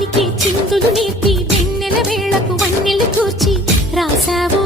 బృందావనికి చిందులు నేర్పి వెన్నెల వేళకు వన్నెలు కూర్చి రాసావు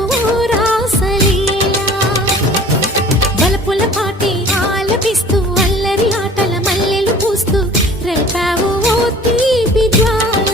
రాసలీలా బలపుల పాటే ఆలపిస్తూ అల్లరి ఆటల మల్లెలు పూస్తూ రేపావు తీపి జ్వాల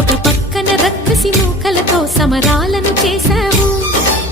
ఒక పక్కన రక్కసి మూకలతో సమరాలను చేశావు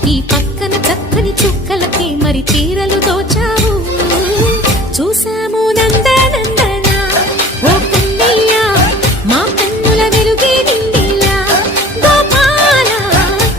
ఈ పక్కన చక్కని చుక్కలకి మరి చీరలు దోచావు చూసాము నందనందన ఓ కన్నయ్య మా కన్నుల వెలుగే నిండిలా గోపాల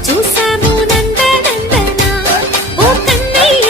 చూసాము నందనందన ఓ కన్నయ్య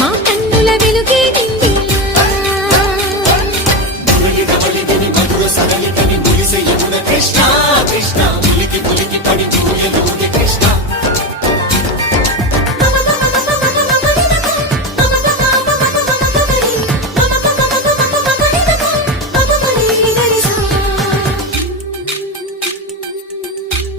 మా కన్నుల వెలుగే నిండిలా కృష్ణ కృష్ణ ములికి ములికి పడి జూయలుగే కృష్ణ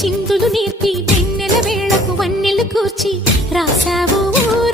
చిందులు నేర్పి వెన్నెల వేళకు వన్నెలు కూర్చి రాసావు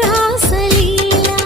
రాసలీలా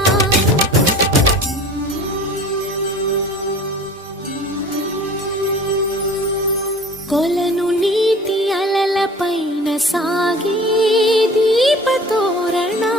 కొలను నీటి అలల పైన సాగే దీపతోరణాలు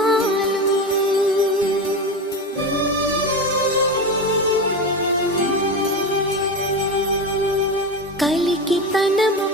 కలికి తనము